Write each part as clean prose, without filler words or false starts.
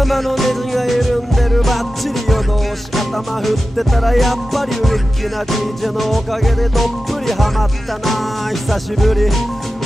頭のネジが緩んでるバッチリ夜通し頭振ってたらやっぱりウィッキーな DJ のおかげでどっぷりハマったな久しぶり。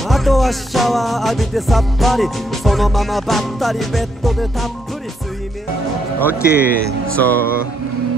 あとはシャワー浴びてさっぱりそのままばったりベッドでたっぷり睡眠。 Okay, so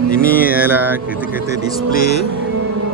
ini adalah kereta-kereta display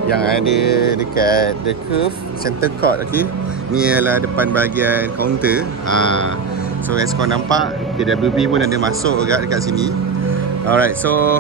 yang ada dekat The Curve Center Court. Okay, ni adalah depan bahagian kaunter. So as kau nampak, KWB pun ada masuk juga dekat sini. Alright, so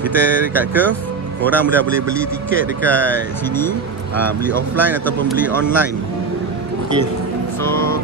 kita dekat Curve, korang boleh beli tiket dekat sini, beli offline ataupun beli online. Okay, so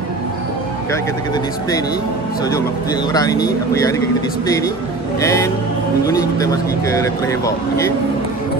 kat kereta-kereta display ni, so jom aku tunjuk korang ini apa yang ada kat kereta display ni. And minggu ni kita masuk ke Retro Havoc. Okay,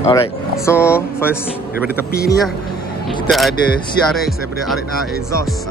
alright, so first daripada tepi ni lah, kita ada CRX daripada R&R Exhaust.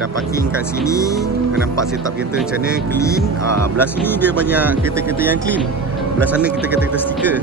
Dah parking kat sini, nampak setup kereta macam mana, clean. Belah sini dia banyak kereta-kereta yang clean, belah sana kita kereta-kereta stiker.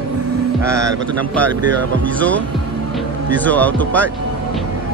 Lepas tu nampak daripada Abang Vizo Autopart,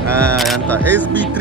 hantar SB3.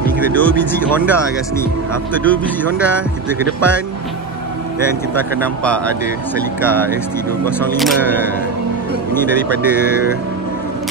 Ni kita 2 biji Honda kat sini. After 2 biji Honda, kita ke depan dan kita akan nampak ada Celica ST205. Ini daripada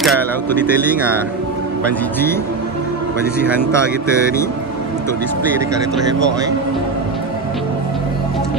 Kal Auto Detailing, Abang Gigi hantar kita ni untuk display dekat Retro Havoc ni.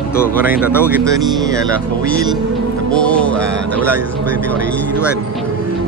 Untuk korang yang tak tahu, kereta ni adalah 4 wheel turbo, tak apalah seperti tengok rally tu kan.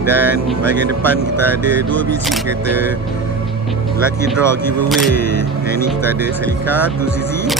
Dan bahagian depan kita ada 2 biji kereta lucky draw giveaway. Yang ni kita ada Celica 2cc.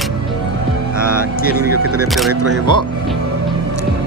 Okay, ni juga kereta daripada Retro Havoc.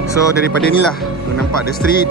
So daripada ni lah nampak the street,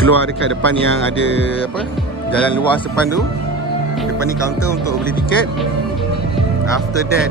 keluar dekat depan yang ada apa, jalan luas depan tu. Depan ni kaunter untuk beli tiket. After that,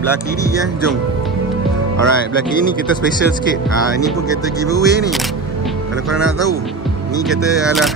belah kiri jom. Alright, belah kiri ni kita special sikit. Ini pun kereta giveaway ni. Kalau korang nak tahu, ni kereta adalah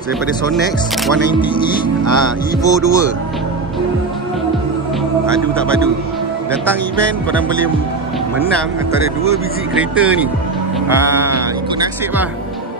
daripada Sonex 190E Evo 2. Padu tak padu. Datang event korang boleh menang antara 2 biji kereta ni. Ikut nasib lah.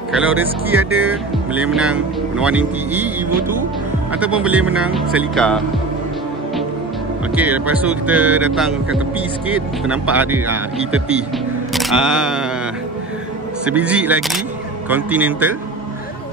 Kalau rezeki ada, boleh menang 190E Evo 2 ataupun boleh menang Celica. Ok, lepas tu kita datang kat tepi sikit, kita nampak ada E30. Sebiji lagi Continental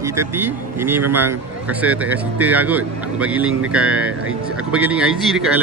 E30. Ini memang rasa tak payah cerita lah kot. Aku bagi link dekat IG, aku bagi link IG dekat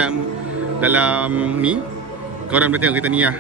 dalam ni. Korang boleh tengok kereta ni lah.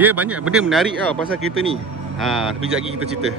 Dia banyak benda menarik tau pasal kereta ni. Tapi sekejap lagi kita cerita.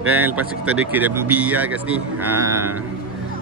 Dan lepas tu kita ada KWB lah kat sini.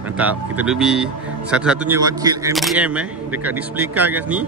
Mantap, kita lebih satu-satunya wakil MDM dekat display car kat sini.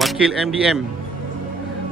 Wakil MDM.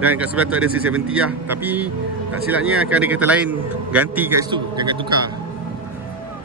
Dan kat sebelah tu ada C70 lah. Tapi tak silapnya akan ada kereta lain ganti kat situ, jangan tukar.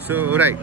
So alright,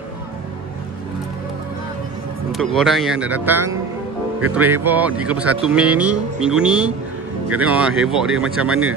untuk korang yang nak datang Retro Havoc 31 Mei ni, minggu ni, kita tengok Havoc dia macam mana.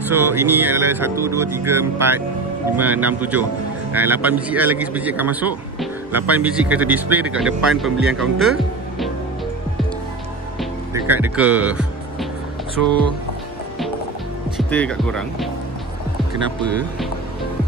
So ini adalah 1, 2, 3, 4, 5, 6, 7 8 biji lagi sebiji akan masuk. 8 biji kereta display dekat depan pembelian kaunter dekat The Curve. So cerita kat korang, kenapa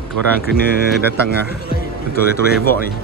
korang kena datang untuk Retro Havoc ni.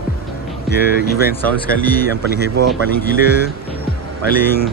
Dia event setahun sekali, yang paling havoc, paling gila, paling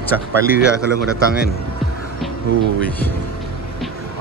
pecah kepala lah kalau kau datang kan.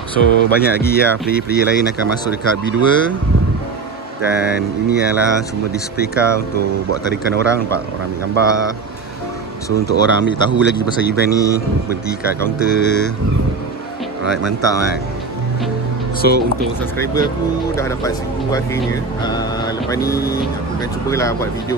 So banyak lagi player-player lain akan masuk dekat B2. Dan ini adalah semua display car untuk buat tarikan orang, nampak orang ambil gambar. So untuk orang ambil tahu lagi pasal event ni, berhenti kat kaunter. Alright, mantap kan. So untuk subscriber aku dah dapat 1000 akhirnya. Lepas ni aku akan cubalah buat video,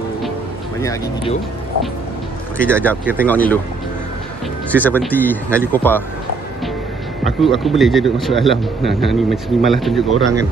banyak lagi video. Ok, jap kita tengok ni dulu. C70 Ngali Copa. Aku boleh je duduk masuk dalam. Ni macam ni malah tunjuk ke orang kan,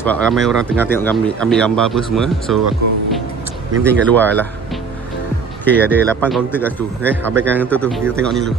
sebab ramai orang tengah tengok ambil gambar apa semua. So aku maintain kat luar lah. Ok, ada 8 kaunter kat situ. Abaikan kaunter tu, kita tengok ni dulu.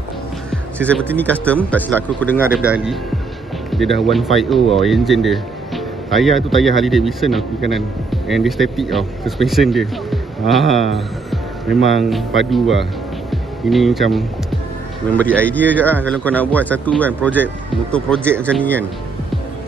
C70 ni custom, tak silap aku dengar daripada Ali. Dia dah 150 engine dia. Tayar tu tayar Harley Davidson kiri kanan. And dia static suspension dia. Memang padu lah. Ini macam memberi idea je kalau kau nak buat satu kan motor projek macam ni kan.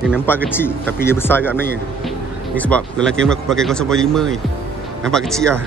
Dia nampak kecil tapi dia besar kat sebenarnya. Ni sebab dalam kamera aku pakai 0.5 ni, nampak kecil lah.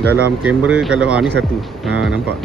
dalam kamera kalau ni satu. Nampak.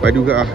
Padu juga ah.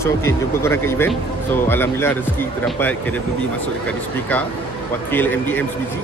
So okay, jumpa korang ke event. So alhamdulillah rezeki kita dapat KWB masuk dekat display car wakil MDM sebiji.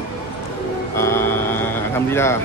Alhamdulillah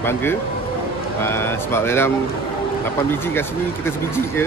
bangga. Sebab dalam 8 biji kat sini kita sebiji je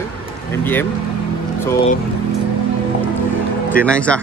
MDM. So okay, nice lah.